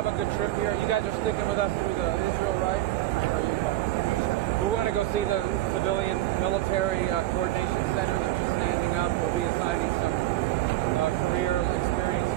have a good trip here. You guys are sticking with us through the Israel, right? We're going to go see the civilian military coordination center that's just standing up. We'll be assigning some career experience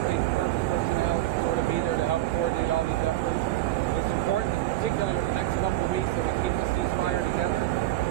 state personnel to sort of be there to help coordinate all these efforts. It's important, particularly in the next couple of weeks, that we keep the ceasefire together.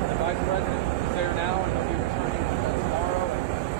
The Vice President is there now, and he'll be returning tomorrow.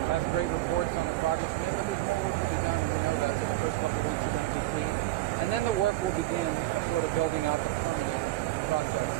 Has great reports on the progress made, but there's more work to be done, and we know that. So the first couple of weeks are going to be clean. And then the work will begin sort of building out the permanent process,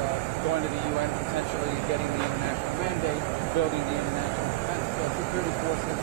of going to the UN, potentially getting the international mandate, building the international defense security forces.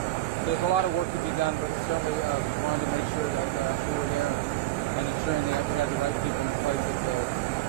There's a lot of work to be done, but certainly we wanted to make sure that we were there and ensuring that we had the right people in place at the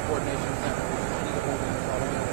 coordination center, which is key to holding us all together.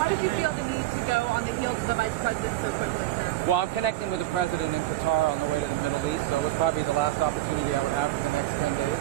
Why did you feel the need to go on the heels of the Vice President so quickly, sir? Well, I'm connecting with the President in Qatar on the way to the Middle East, so it was probably the last opportunity I would have for the next 10 days.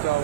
So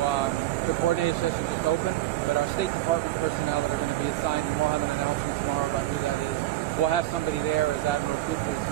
the coordination session just opened, but our State Department personnel that are going to be assigned, and we'll have an announcement tomorrow about who that is. We'll have somebody there as Admiral Cooper's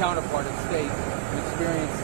counterpart at State, an experienced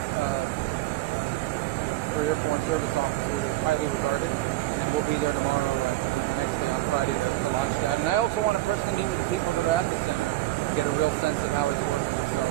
career Foreign Service officer that's highly regarded, and we'll be there tomorrow, the next day on Friday to launch that. And I also want to personally meet with the people that are at the center, get a real sense of how it's working. So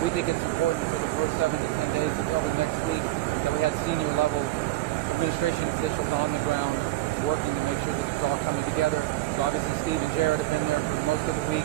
we think it's important for the first 7 to 10 days until the next week that we had senior level administration officials on the ground working to make sure that it's all coming together. So obviously Steve and Jared have been there for most of the week.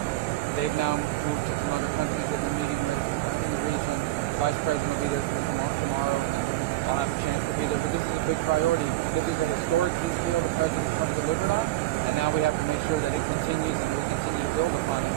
They've now moved to some other countries that we're meeting with in the region. The Vice President will be there tomorrow, and I'll have a chance to be there. But this is a big priority. This is a historic peace deal the President's come delivered on, and now we have to make sure that it continues and we continue to build upon it.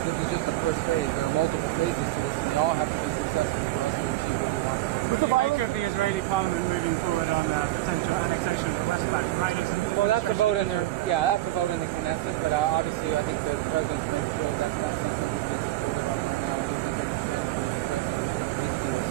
This is just the first phase. There are multiple phases to this, and they all have to be successful for us to achieve what we want. With the make of the Israeli Parliament moving forward on potential annexation of the West Bank, right? Well, that's a vote in there. Yeah, that's a vote in the Knesset. But obviously, I think the President's made sure that's not something we can support on right now. I do think understand the President is going to please do this.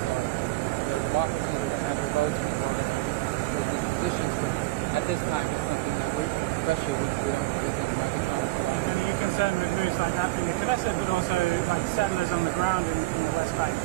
The democracies are going to have their votes, people are going to take these positions. But at this time, it's something that we, especially we don't really think might be trying to pull out. And are you concerned with moves like that in the Knesset, but also like settlers on the ground in the West Bank?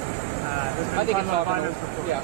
I think it's all going to,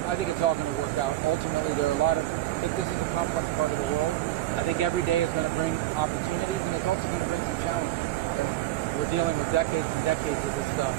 I think it's all going to work out. Ultimately, there are a lot of. If this is a complex part of the world, I think every day is going to bring opportunities, and it's also going to bring some challenges. And we're dealing with decades and decades of this stuff.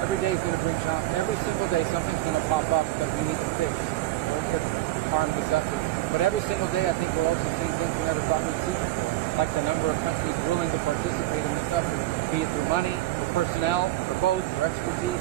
Every day is going to bring challenges. Every single day, something's going to pop up that we need to fix or could harm this effort. But every single day, I think we're also seeing things we never thought we'd see before, like the number of countries willing to participate in this effort, be it through money, or personnel, or both, or expertise.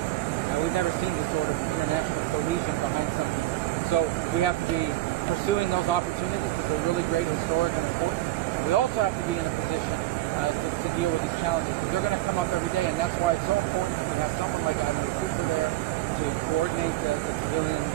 We've never seen this sort of international cohesion behind something. So we have to be pursuing those opportunities because they're really great, historic, and important. We also have to be in a position to deal with these challenges because they're going to come up every day, and that's why it's so important that we have someone like Admiral Cooper there to coordinate the civilian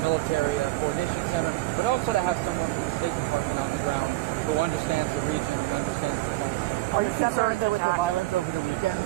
military coordination center, but also to have someone from the State Department on the ground who understands the region and understands the place. Are you concerned that with the violence over the weekend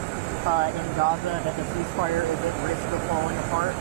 in Gaza that the ceasefire is at risk of falling apart?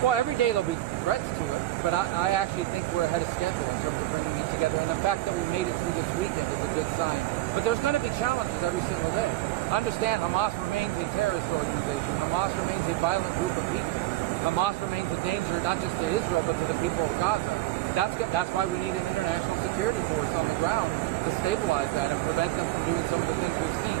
Well, every day there'll be threats to it, but I actually think we're ahead of schedule in terms of bringing it together. And the fact that we made it through this weekend is a good sign. But there's going to be challenges every single day. Understand, Hamas remains a terrorist organization. Hamas remains a violent group of people. Hamas remains a danger not just to Israel, but to the people of Gaza. That's why we need an international security force on the ground to stabilize that and prevent them from doing some of the things we've seen.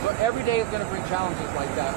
So every day is going to bring challenges like that.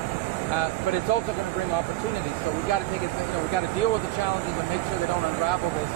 But it's also going to bring opportunities. So we've got to take it. We've got to deal with the challenges and make sure they don't unravel this.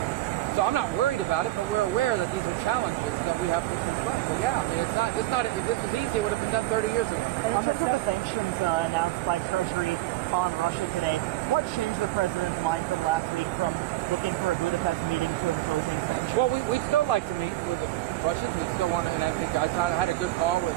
So I'm not worried about it, but we're aware that these are challenges that we have to confront. But yeah, I mean, it's not. If this was easy, it would have been done 30 years ago. And in terms of the sanctions announced by Treasury on Russia today, what changed the president's mind from last week from looking for a Budapest meeting to imposing sanctions? Well, we'd still like to meet with the Russians. We still want to, and I think I had a good call with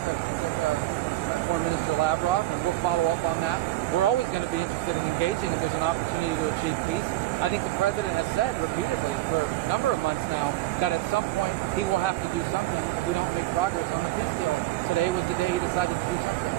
Foreign Minister Lavrov, and we'll follow up on that. We're always going to be interested in engaging if there's an opportunity to achieve peace. I think the President has said repeatedly for a number of months now that at some point he will have to do something if we don't make progress on the peace deal. Today was the day he decided to do something.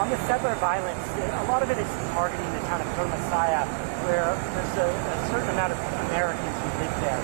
On the settler violence, a lot of it is targeting the town of Messiah, where there's a certain amount of Americans who live there.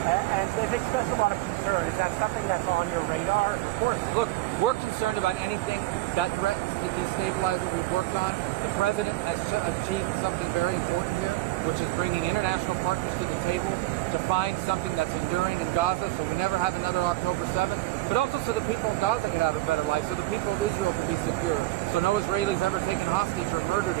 And they've expressed a lot of concern. Is that something that's on your radar? Of course. Look, we're concerned about anything that threatens to destabilize what we've worked on. The president has achieved something very important here, which is bringing international partners to the table to find something that's enduring in Gaza so we never have another October 7th, but also so the people of Gaza can have a better life, so the people of Israel can be secure, so no Israelis ever taken hostage or murdered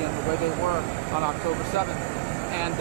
again the way they were on October 7th. And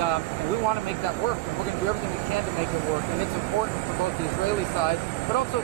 we want to make that work, and we're going to do everything we can to make it work. And it's important for both the Israeli side, but also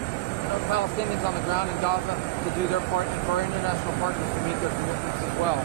Palestinians on the ground in Gaza to do their part, and for our international partners to meet their commitments as well.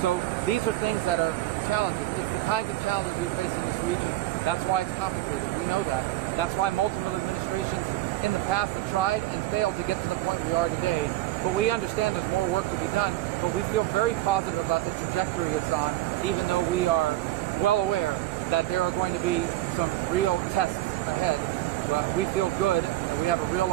So these are things that are challenges. It's the kinds of challenges we face in this region. That's why it's complicated. We know that. That's why multiple administrations in the past have tried and failed to get to the point we are today. But we understand there's more work to be done. But we feel very positive about the trajectory it's on, even though we are well aware that there are going to be some real tests ahead. But we feel good that we have a real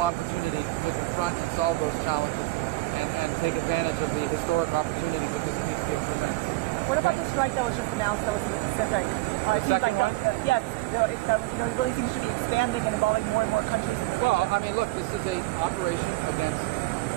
opportunity to confront and solve those challenges and take advantage of the historic opportunities that this peace presents. What about the strike that was just announced that was in the Pacific? It seems second like one? Yes, it really seems to be expanding and involving more and more countries in the region. Well, I mean, look, this is an operation against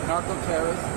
narco-terrorists,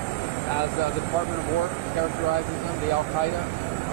as the Department of War characterizes them, the Al-Qaeda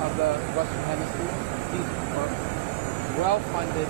of the Western Hemisphere. These are well-funded,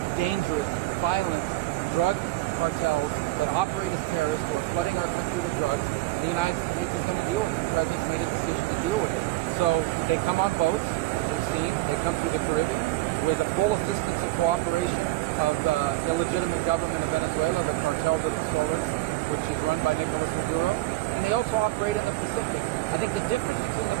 dangerous, violent drug cartels that operate as terrorists who are flooding our country with drugs. The United States is going to deal with it. The President's made a decision to deal with it. So they come on boats, as we've seen. They come through the Caribbean with the full assistance and cooperation of the illegitimate government of Venezuela, the cartel de los Soles, which is run by Nicolas Maduro. And they also operate in the Pacific. I think the difference between the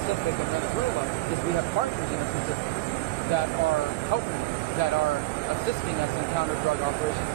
Pacific and Venezuela is we have partners in the Pacific that are helping us, that are assisting us in counter-drug operations.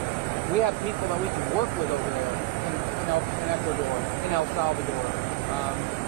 We have people that we can work with over there in Ecuador, in El Salvador.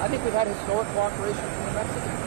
I think we've had historic cooperation from the Mexicans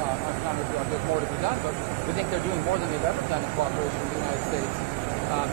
on counter-drug. There's more to be done, but we think they're doing more than they've ever done in cooperation with the United States.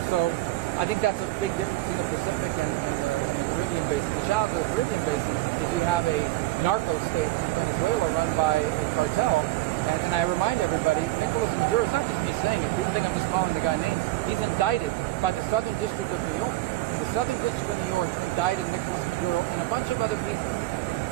So I think that's a big difference in the Pacific and the Caribbean Basin. The challenge of the Caribbean Basin is you have a narco state in Venezuela run by a cartel. And I remind everybody, Nicolas Maduro, it's not just me saying it. People think I'm just calling the guy names. He's indicted by the Southern District of New York. The Southern District of New York indicted Nicolas Maduro and a bunch of other people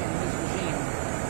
in his regime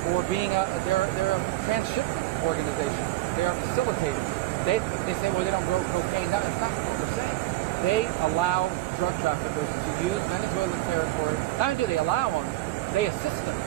for being they're a transshipment organization. They are facilitators. They say, well, they don't grow cocaine. No, that's not what we're saying. They allow drug traffickers to use Venezuelan territory. Not only do they allow them, they assist them.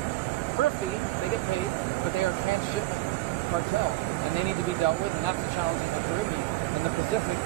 For a fee, they get paid, but they are transshipment cartel, and they need to be dealt with, and that's the challenge in the Caribbean. In the Pacific,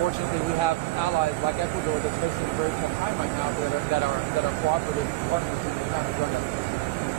fortunately, we have allies like Ecuador that's facing a very tough time right now that are cooperative partners in the counter-drug efforts.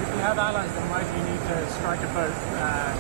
If you have allies, then why do you need to strike a boat?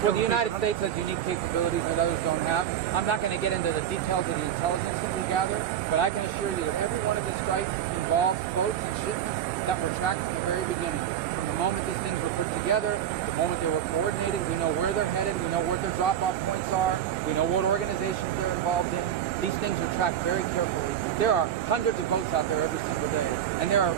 Well, the United States has unique capabilities that others don't have. I'm not going to get into the details of the intelligence that we gather, but I can assure you that every one of the strikes involves boats and shipments that were tracked from the very beginning. From the moment these things were put together, the moment they were coordinated, we know where they're headed, we know where their drop-off points are, we know what organizations they're involved in. These things are tracked very carefully. There are hundreds of boats out there every single day, and there are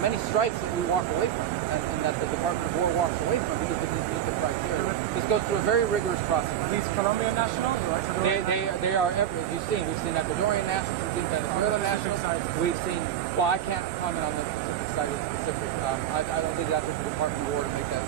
many strikes that we walk away from, and that the Department of War walks away from because they didn't meet the criteria. This goes through a very rigorous process. Are these Colombian nationals or Ecuadorian? They are as you've seen. We've seen Ecuadorian nationals, we've seen Venezuelan nationals. We've seen. Well, I can't comment on the Pacific side of the Pacific. I don't think that's up to the Department of War to make that.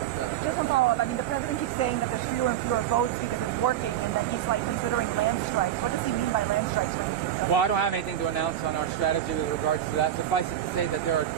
Just one follow-up. I mean, the president keeps saying that there's fewer and fewer votes because it's working, and that he's considering land strikes. What does he mean by land strikes? Well, I don't have anything to announce on our strategy with regards to that. Suffice it to say that there are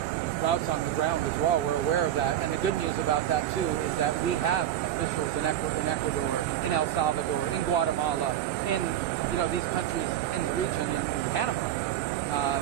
routes on the ground as well. We're aware of that. And the good news about that, too, is that we have officials in Ecuador, in El Salvador, in Guatemala, in these countries in the region, in Panama.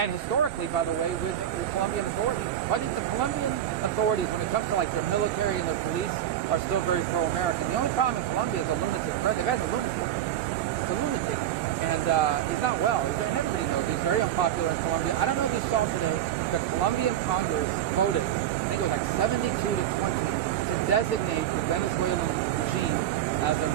And historically, by the way, with the Colombian authorities. I think the Colombian authorities, when it comes to their military and their police, are still very pro-American. The only problem in Colombia is a lunatic president. The guy's a lunatic. He's a lunatic. And he's not well. And everybody knows he's very unpopular in Colombia. I don't know if you saw today, the Colombian Congress voted, I think it was 72 to 20, to designate the Venezuelan regime as a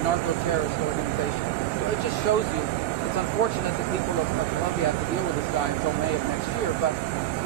narco-terrorist organization. So it just shows you, it's unfortunate that people of Colombia have to deal with this guy until May of next year. But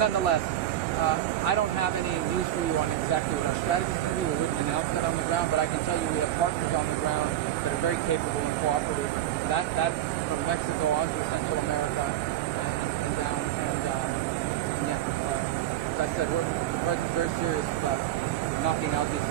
nonetheless, I don't have any news for you on exactly what our strategy is going to be. We wouldn't announce that on the ground, but I can tell you we have partners on the ground that are very capable and cooperative. That from Mexico on to Central America, and said, the president's very serious about knocking out these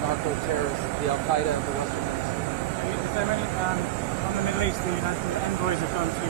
narco-terrorists, the Al-Qaeda of the Western Hemisphere. So many, on the Middle East, the envoys have gone to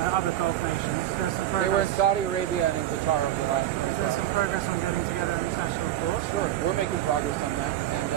other Gulf nations. There's some progress. They were in Saudi Arabia and in Qatar over the last Is there some progress on getting together an international force? Sure, we're making progress on that, and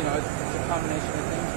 it's a combination of things.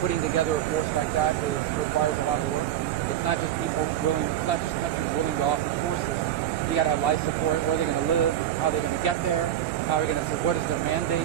Putting together a force like that requires a lot of work. It's not just people willing, it's not just countries willing to offer forces. You got to have life support. Where are they going to live? How are they going to get there? How are they going to say what is their mandate?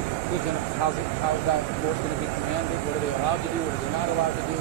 How is that force going to be commanded? What are they allowed to do? What are they not allowed to do?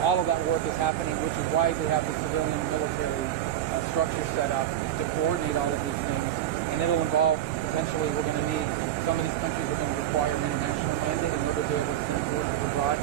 All of that work is happening, which is why they have the civilian military structure set up to coordinate all of these things. And it'll involve, potentially, we're going to need, some of these countries are going to require an international mandate in order to be able to send forces abroad.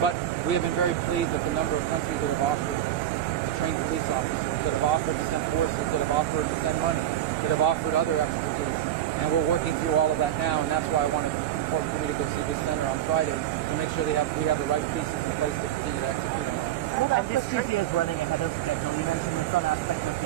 But we have been very pleased at the number of countries that have offered to train police officers, that have offered to send forces, that have offered to send money, that have offered other expertise. And we're working through all of that now, and that's why I wanted important for me to go see this center on Friday to make sure we have the right pieces in place to continue to execute on it. What aspects do you see as running ahead of schedule? You mentioned the some aspect of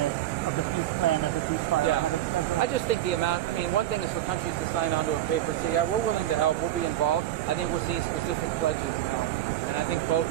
the peace plan, of the ceasefire ahead of schedule. I just think the amount, one thing is for countries to sign onto a paper and say, yeah, we're willing to help, we'll be involved. I think we're seeing specific pledges now. And I think both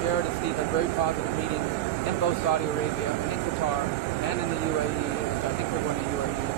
Jared and Steve had very positive meetings in both Saudi Arabia, in Qatar, and in the UAE, which I think we're going to UAE.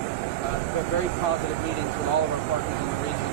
We have very positive meetings with all of our partners in the region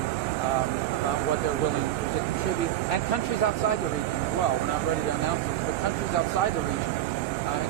about what they're willing to contribute, and countries outside the region as well. We're not ready to announce this, but countries outside the region,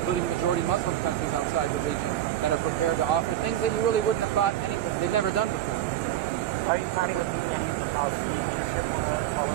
including majority Muslim countries outside the region, that are prepared to offer things that you really wouldn't have thought they've never done before. Are you planning with meeting any of the Palestinian leadership?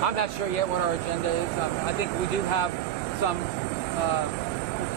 I'm not sure yet what our agenda is. I think we do have some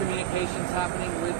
communications happening with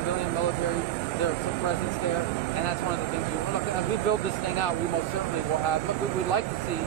civilian military. There's some presence there, and that's one of the things look, as we build this thing out, we most certainly will have, we'd like to see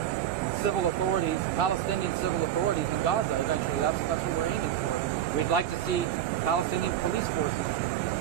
civil authorities, Palestinian civil authorities in Gaza eventually. That's what we're aiming for. We'd like to see Palestinian police forces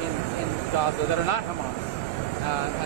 in Gaza that are not Hamas,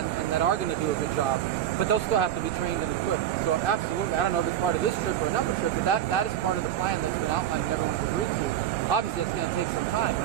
and that are going to do a good job. But those still have to be trained and equipped. So absolutely, I don't know if it's part of this trip or another trip, but that is part of the plan that's been outlined and everyone's agreed to. Obviously, it's going to take some time.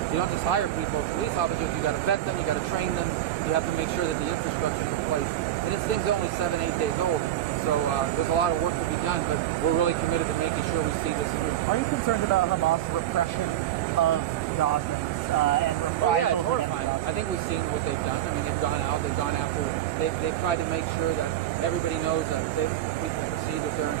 You don't just hire people, police officers, you got to vet them, you got to train them, you have to make sure that the infrastructure is in place. And this thing's only 7-8 days old, so there's a lot of work to be done, but we're really committed to making sure we see this through. Are you concerned about Hamas' repression of Gazans and reprisals yeah, it's horrifying. against Gazans? I think we've seen what they've done. They've gone out, they've gone after, they've tried to make sure that everybody knows that people see that they're in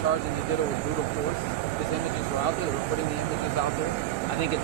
charge, and they did it with brutal force. These images were out there, they were putting the images out there. I think it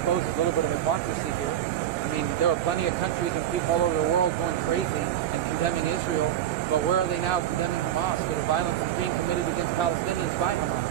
exposes a little bit of hypocrisy here. There are plenty of countries and people all over the world going crazy and condemning Israel, but where are they now condemning Hamas for the violence that's being committed against Palestinians by Hamas?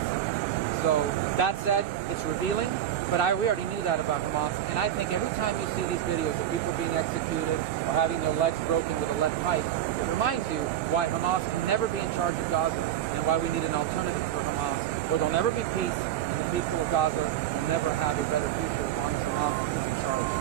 So that said, it's revealing, but we already knew that about Hamas, and I think every time you see these videos of people being executed or having their legs broken with a lead pipe, it reminds you why Hamas can never be in charge of Gaza and why we need an alternative for Hamas, where there'll never be peace and the people of Gaza will never have a better future as long as Hamas is in charge.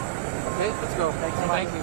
Okay, let's go. Thank you.